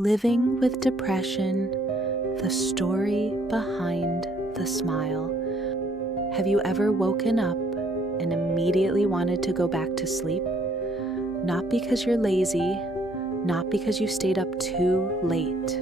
Living with depression, the story behind the smile. Have you ever woken up and immediately wanted to go back to sleep? Not because you're lazy, not because you stayed up too late,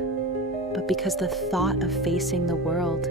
but because the thought of facing the world,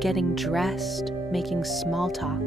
getting dressed, making small talk,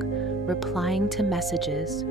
replying to messages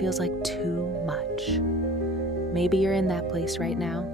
feels like too much. Maybe you're in that place right now,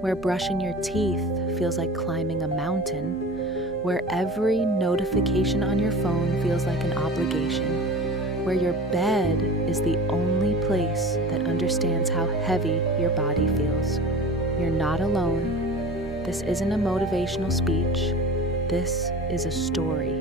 where brushing your teeth feels like climbing a mountain, where every notification on your phone feels like an obligation, where your bed is the only place that understands how heavy your body feels. You're not alone. This isn't a motivational speech. This is a story,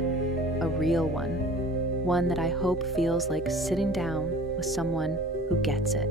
a real one that I hope feels like sitting down with someone who gets it.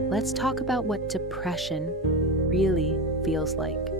Let's talk about what depression really feels like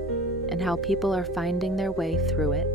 and how people are finding their way through it.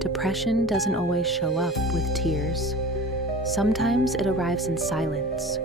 Depression doesn't always show up with tears. Sometimes it arrives in silence.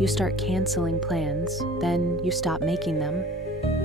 You start canceling plans, then you stop making them.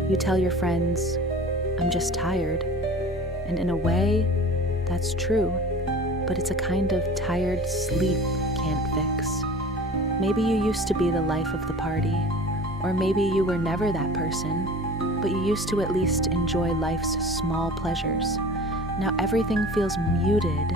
You tell your friends, "I'm just tired." And in a way, that's true, but it's a kind of tired sleep can't fix. Maybe you used to be the life of the party, or maybe you were never that person, but you used to at least enjoy life's small pleasures. Now everything feels muted.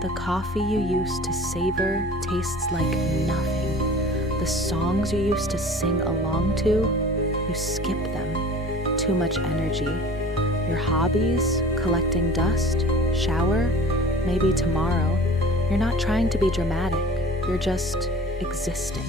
The coffee you used to savor tastes like nothing. The songs you used to sing along to, you skip them. Too much energy. Your hobbies, collecting dust, shower, maybe tomorrow. You're not trying to be dramatic. You're just existing,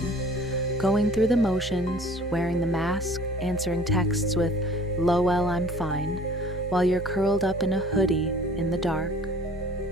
going through the motions, wearing the mask, answering texts with "LOL, I'm fine," while you're curled up in a hoodie in the dark.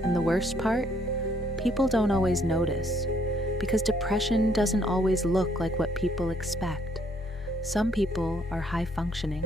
And the worst part? People don't always notice, because depression doesn't always look like what people expect. Some people are high functioning.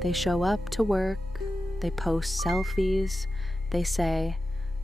They show up to work, they post selfies, they say,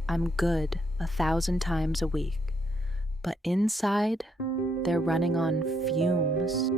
"I'm good," 1,000 times a week. But inside, they're running on fumes.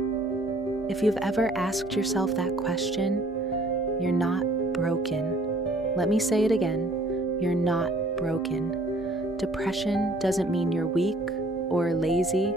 If you've ever asked yourself that question, you're not broken. Let me say it again, you're not broken. Depression doesn't mean you're weak or lazy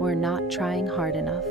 or not trying hard enough.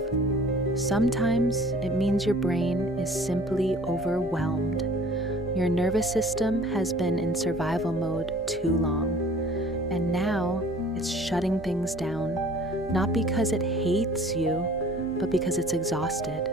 Sometimes it means your brain is simply overwhelmed. Your nervous system has been in survival mode too long, and now it's shutting things down, not because it hates you, but because it's exhausted.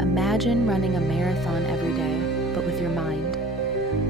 Imagine running a marathon every day, but with your mind.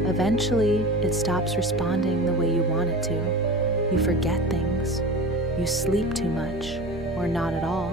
Eventually, it stops responding the way you want it to. You forget things. You sleep too much, or not at all.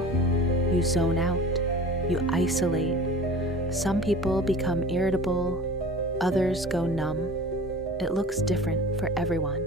You zone out. You isolate. Some people become irritable, others go numb. It looks different for everyone.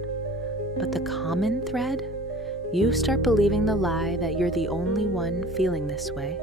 But the common thread? You start believing the lie that you're the only one feeling this way.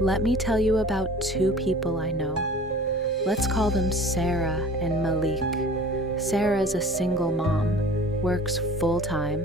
Let me tell you about two people I know. Let's call them Sarah and Malik. Sarah is a single mom, works full-time,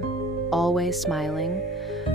always smiling,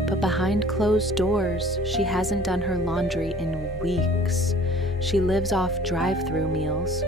but behind closed doors, she hasn't done her laundry in weeks. She lives off drive-through meals.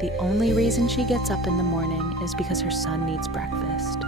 The only reason she gets up in the morning is because her son needs breakfast.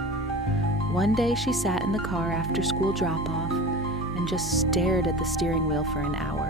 One day she sat in the car after school drop-off and just stared at the steering wheel for an hour.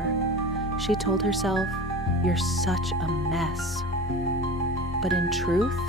She told herself, "You're such a mess." But in truth,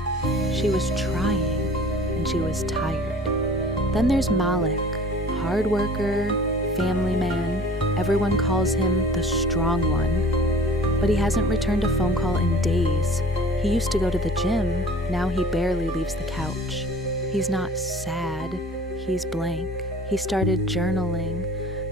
she was trying and she was tired. Then there's Malik, hard worker, family man. Everyone calls him the strong one. But he hasn't returned a phone call in days. He used to go to the gym, now he barely leaves the couch. He's not sad, he's blank. He started journaling,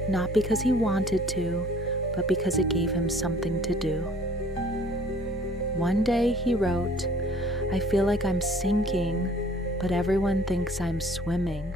not because he wanted to, but because it gave him something to do. One day he wrote, "I feel like I'm sinking, but everyone thinks I'm swimming."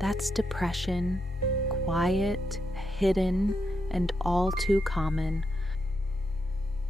That's depression, quiet, hidden, and all too common.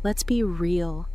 Let's be real.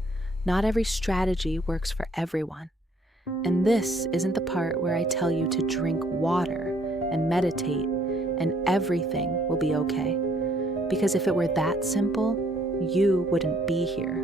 Not every strategy works for everyone. And this isn't the part where I tell you to drink water and meditate and everything will be okay. Because if it were that simple, you wouldn't be here.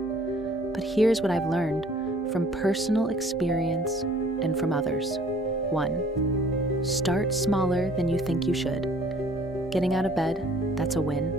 But here's what I've learned from personal experience and from others. 1. Start smaller than you think you should. Getting out of bed, that's a win.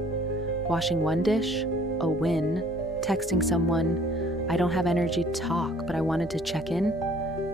Washing one dish, a win. Texting someone, I don't have energy to talk, but I wanted to check in,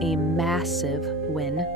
a massive win.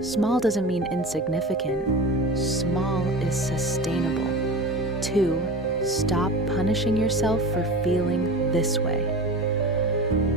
Small doesn't mean insignificant. Small is sustainable. 2. Stop punishing yourself for feeling this way.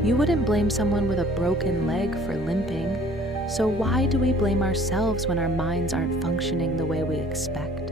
You wouldn't blame someone with a broken leg for limping, so why do we blame ourselves when our minds aren't functioning the way we expect?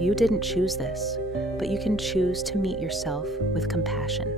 You didn't choose this, but you can choose to meet yourself with compassion.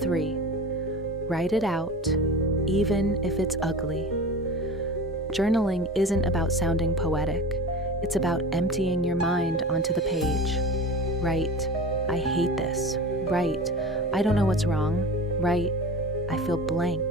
3. Write it out, even if it's ugly. Journaling isn't about sounding poetic. It's about emptying your mind onto the page. Write, I hate this. Write, I don't know what's wrong. Write, I feel blank.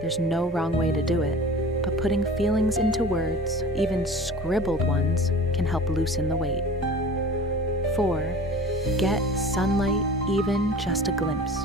There's no wrong way to do it, but putting feelings into words, even scribbled ones, can help loosen the weight. 4. Get sunlight, even just a glimpse.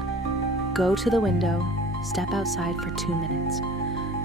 Go to the window, step outside for 2 minutes.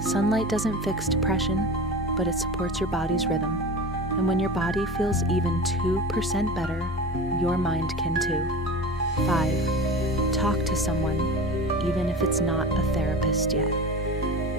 Sunlight doesn't fix depression, but it supports your body's rhythm. And when your body feels even 2% better, your mind can too. 5. Talk to someone, even if it's not a therapist yet.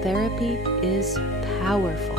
Therapy is powerful,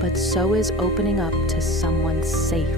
but so is opening up to someone safe.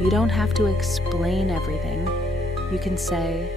You don't have to explain everything. You can say,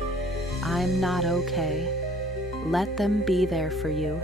I'm not okay. Let them be there for you.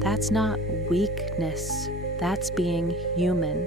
That's not weakness. That's being human.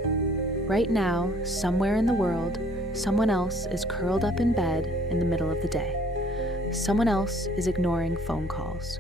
Right now, somewhere in the world, someone else is curled up in bed in the middle of the day. Someone else is ignoring phone calls.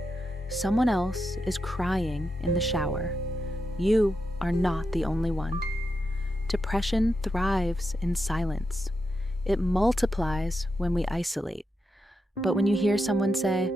Someone else is crying in the shower. You are not the only one. Depression thrives in silence. It multiplies when we isolate. But when you hear someone say,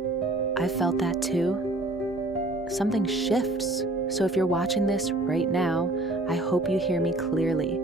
I felt that too, something shifts. So if you're watching this right now, I hope you hear me clearly.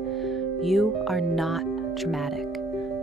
You are not dramatic.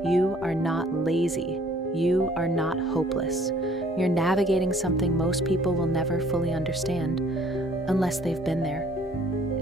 You are not lazy. You are not hopeless. You're navigating something most people will never fully understand unless they've been there.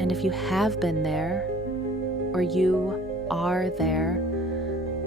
And if you have been there, or you are there,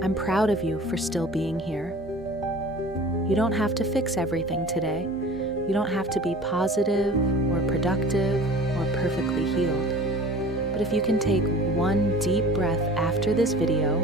I'm proud of you for still being here. You don't have to fix everything today. You don't have to be positive or productive or perfectly healed. But if you can take one deep breath after this video,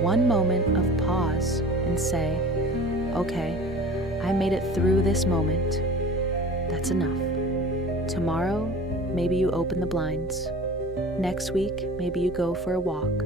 one moment of pause and say, okay, I made it through this moment. That's enough. Tomorrow, maybe you open the blinds. Next week, maybe you go for a walk.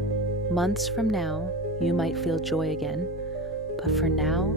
Months from now, you might feel joy again. But for now,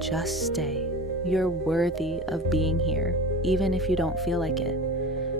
just stay. You're worthy of being here, even if you don't feel like it.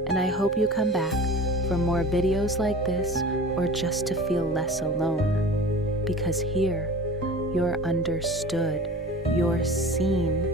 And I hope you come back for more videos like this, or just to feel less alone. Because here, you're understood, you're seen,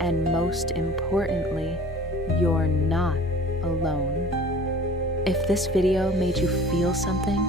and most importantly, you're not alone. If this video made you feel something,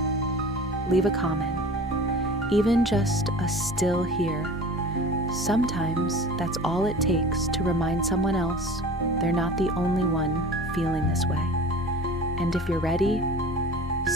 leave a comment, even just a still here. Sometimes that's all it takes to remind someone else they're not the only one feeling this way. And if you're ready,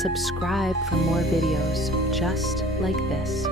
subscribe for more videos just like this.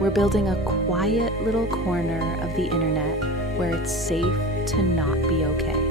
We're building a quiet little corner of the internet where it's safe to not be okay.